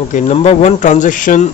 Okay, number one transaction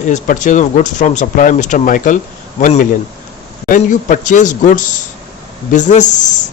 is purchase of goods from supplier Mr. Michael, 1 million. When you purchase goods, business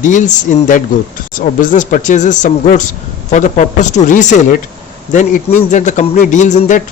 deals in that goods, or business purchases some goods for the purpose to resell it, then it means that the company deals in that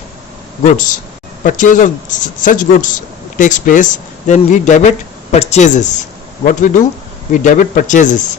goods. Purchase of such goods takes place, then we debit purchases. What we do? We debit purchases.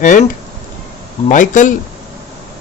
And Michael,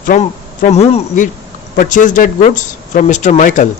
from whom we purchased that goods? From Mr. Michael.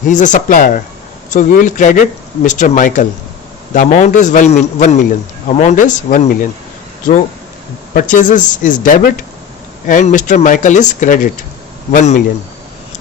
He is a supplier, so we will credit Mr. Michael. The amount is 1 million. Amount is 1 million. So purchases is debit and Mr. Michael is credit, 1 million.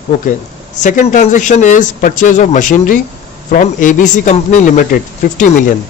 Okay. Second transaction is purchase of machinery from ABC Company Limited, 50 million.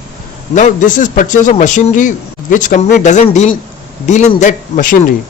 Now this is purchase of machinery which company doesn't deal in that machinery.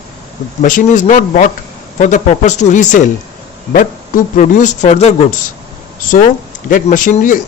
Machinery is not bought for the purpose to resell, but to produce further goods. So that machinery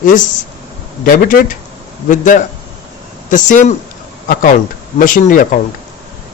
is debited with the same account, machinery account,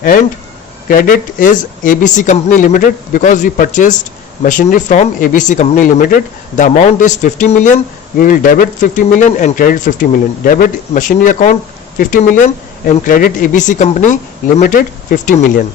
and credit is ABC Company Limited, because we purchased machinery from ABC Company Limited. The amount is 50 million. We will debit 50 million and credit 50 million. Debit machinery account 50 million and credit ABC Company Limited 50 million.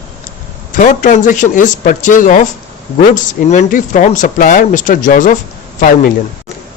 Third transaction is purchase of goods inventory from supplier Mr. Joseph, 5 million.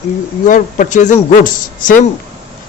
You are purchasing goods,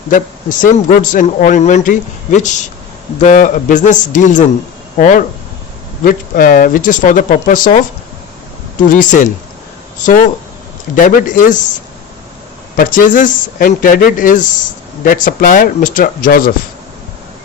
the same goods and or inventory which the business deals in, or which is for the purpose of to resell. So debit is purchases and credit is that supplier Mr. Joseph.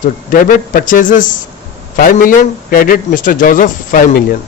So debit purchases 5 million, credit Mr. Joseph 5 million.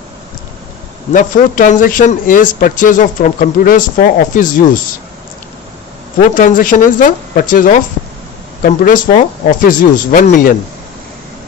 Now fourth transaction is purchase of from computers for office use. Fourth transaction is the purchase of computers for office use, 1 million.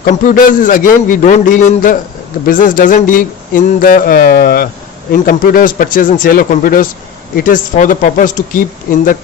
Computers is, again, we don't deal in the business doesn't deal in the in computers, purchase and sale of computers. It is for the purpose to keep in the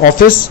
office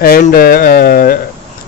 and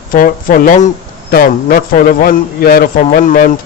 for long term, not for the 1 year or for 1 month.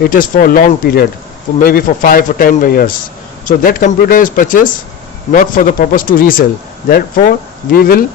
It is for long period, for maybe for 5 or 10 years. So that computer is purchased not for the purpose to resell. Therefore we will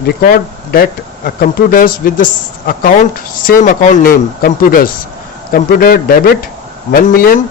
record that computers with this account, same account name, computers. Computer debit 1 million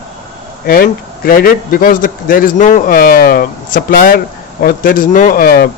and credit, because there is no supplier or there is no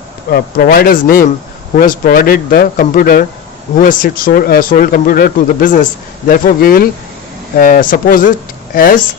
provider's name who has provided the computer, who has sold computer to the business. Therefore we will suppose it as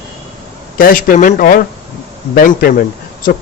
cash payment or bank payment. So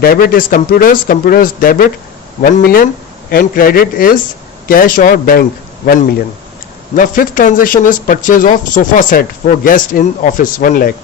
debit is computers debit 1 million and credit is cash or bank 1 million. Now fifth transaction is purchase of sofa set for guest in office, 1 lakh.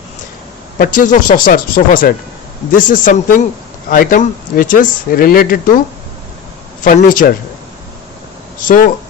Purchase of sofa set. This is something item which is related to furniture. So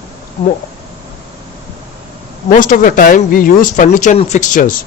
most of the time we use furniture and fixtures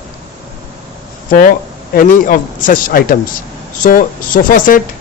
for any of such items. So sofa set,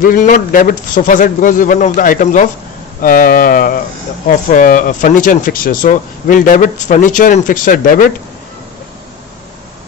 we will not debit sofa set because it is one of the items of furniture and fixture. So we will debit furniture and fixture debit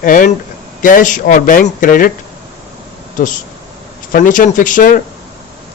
and cash or bank credit. So furniture and fixture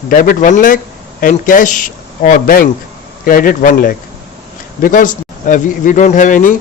debit 1 lakh and cash or bank credit 1 lakh, because we don't have any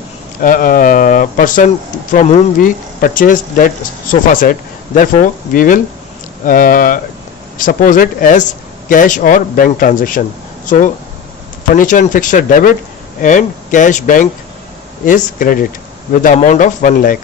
person from whom we purchased that sofa set. Therefore we will suppose it as cash or bank transaction. So furniture and fixture debit and cash bank is credit with the amount of 1 lakh.